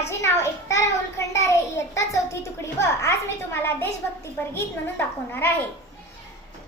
माझे नाव एकता राहुल खंडारे, इयत्ता चौथी तुकडी व आज मी तुम्हाला देशभक्तीपर गीत म्हणून दाखवणार आहे.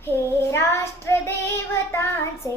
हे राष्ट्र देवतांचे,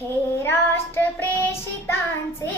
हे राष्ट्र प्रेषितांचे,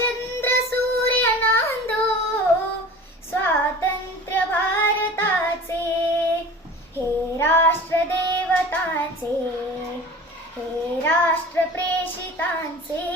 चंद्र सूर्य नांदो स्वातंत्र्य भारताचे. हे राष्ट्र देवतांचे, हे राष्ट्र प्रेषितांचे,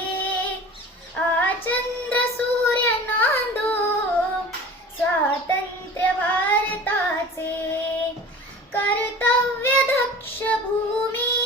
चंद्र सूर्य नांदो स्वातंत्र्य भारताचे. कर्तव्य दक्ष भूमी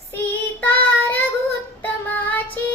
सीता रघुत्तमाची,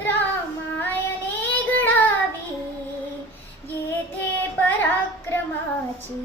रामायणे घडावी येथे पराक्रमाची.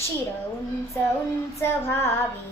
शिर उंच उंच व्हावी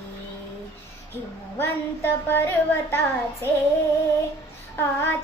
हिमवंत पर्वताचे,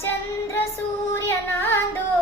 चंद्र सूर्य नांदो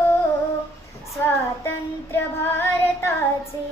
स्वातंत्र्य भारताचे.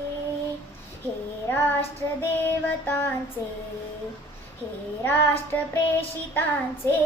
हे राष्ट्र देवतांचे, हे राष्ट्र प्रेषितांचे,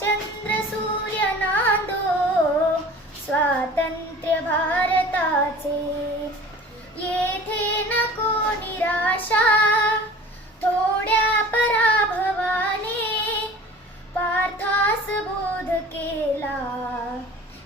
चंद्र सूर्य नांदो स्वातंत्र्य भारताचे. येथे नको निराशा थोड्या पराभवाने, पार्थास बोध केला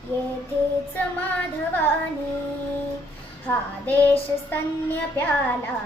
येथेच माधवाने. हा देश स्तन्य प्याला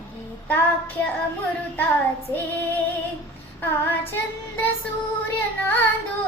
गीताख्य अमृताचे, चंद्र सूर्य नांदो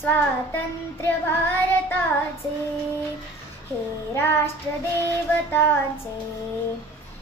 स्वातंत्र्य भारताचे. हे राष्ट्र देवतांचे,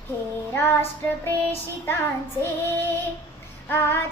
हे राष्ट्र प्रेषितांचे,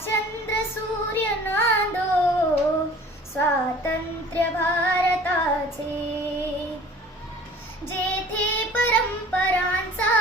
चंद्र सूर्य नांदो स्वातंत्र्य भारताचे. जेथे परंपरांचा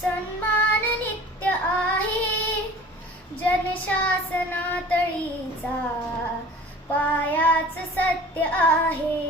सन्मान नित्य आहे, जनशासनातळीचा पायाच सत्य आहे.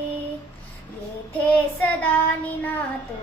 येथे सदा निनातो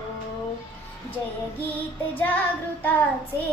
जय गीत जागृताचे,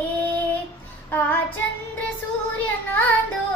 चंद्र सूर्य नांदो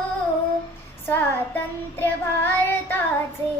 स्वातंत्र्य भारताचे.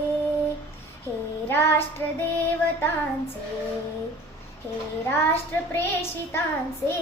हे राष्ट्र देवतांचे, हे राष्ट्र प्रेषितांचे,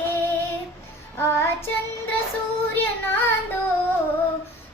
चंद्र सूर्य नांदो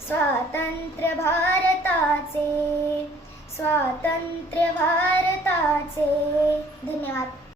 स्वातंत्र्य भारताचे, स्वातंत्र्य भारताचे. धन्यवाद.